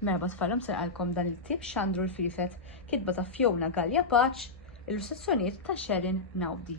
Merba tfallhom serqalkom dan il-ktieb Xandru l-Firifet, kitba ta' Fiona Gallia Paċ, illustrazzjonijiet ta' Sherin Nawdi.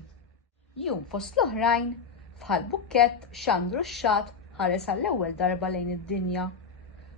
Jum fost l-oħrajn, bħal bukkett Xandru x-Xat ħares għall-ewwel darba lejn id-dinja.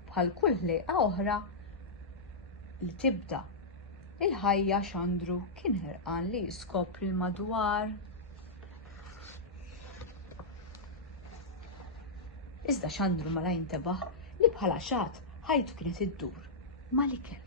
Bħal kull ħlejqa oħra li tibda il-ħajja Xandru kien ħerqan li jiskopri l-madwar. Iżda Xandru mala jintebaħ li bħala xat ħajtu kienet iddur ma l-ikel.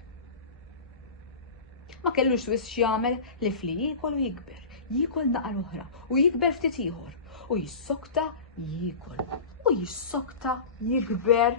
Ma kellux wis x'jagħmel li fli jiekol u jikber, jiekol naqar oħra u jikber ftit ieħor u jissokta jiekol u jissokta jikber.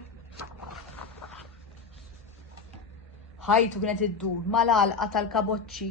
Ħajtu kienet iddur mal-għalqa tal-kaboċċi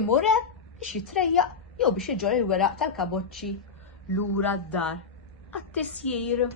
imur hemm biex jitrejjaq jew biex iġor il-weraq tal-kaboċċi lura d-dar għat-tisjir.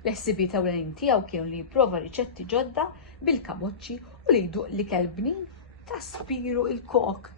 L-ħsibiet ewlenin tiegħu kienu li jipprova riċetti ġodda bil-kaboċċi u li jduq l-ikel bnin ta' spiru il-kok.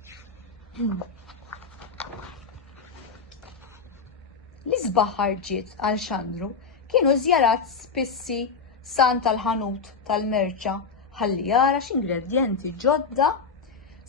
L-isbaħ ħarġiet għal Xandru kienu żjarat spissi san tal-ħanut tal-merċa ħalli jara x'ingredjenti ġodda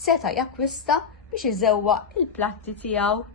seta' jakkwista biex iżewwaq il-platti tiegħu.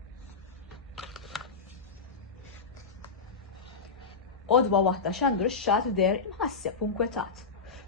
Odwa waħda Xandru x-Xat der imħasseb u nkwetat.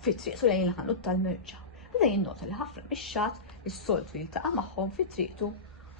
Fit-triqtu lejn il-ħanut tal-merċa, beda jinnota li ħafna mix-Xat is-soltu jiltaqa' magħhom fit-triqtu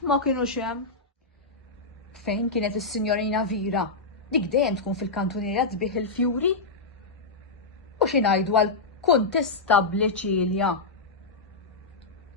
ma kienux hemm. Fejn kienet is-Sinjorina Vira? Dik dejjem tkun fil-kantuniera tbieħ il-fjuri? U xi ngħidu għal kontestabbli Ċilja?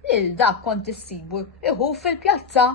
Lil dak kont issibu iħu fil-pjazza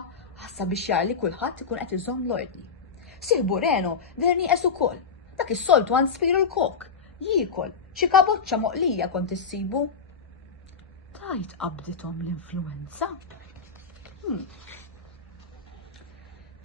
ħassa biex jar li kulħadd ikun qed iżomm l-ordni. Sieħbu Reno der nieqes ukoll. Dak is-soltu għand spiru l-kok, jiekol, xi kaboċċa moqlija kont issibu. Tajt qabdithom l-influenza.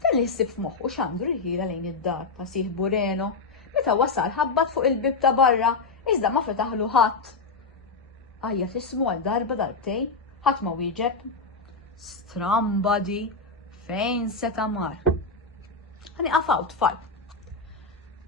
Kelli jsib f'moħħu Xandru l-ħira lejn id-dar ta' sieħbu Reno, meta wasal ħabbat fuq il-bib ta' barra, iżda ma fetaħlu ħadd. Għajja tismu għal darba darbtejn, ħadd ma wieġeb. Stramba di, fejn seta' mar. Ħani qafaw tfal.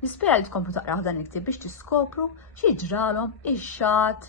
Nispera li tkomplu taqraw dan il-ktieb biex tiskopru x'jiġralhom ix-Xat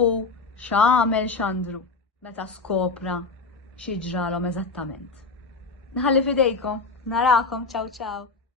u x'għamel Xandru meta skopra x'jiġralhom eżattament. Nħalli f'idejkom, narakom, ciao ciao.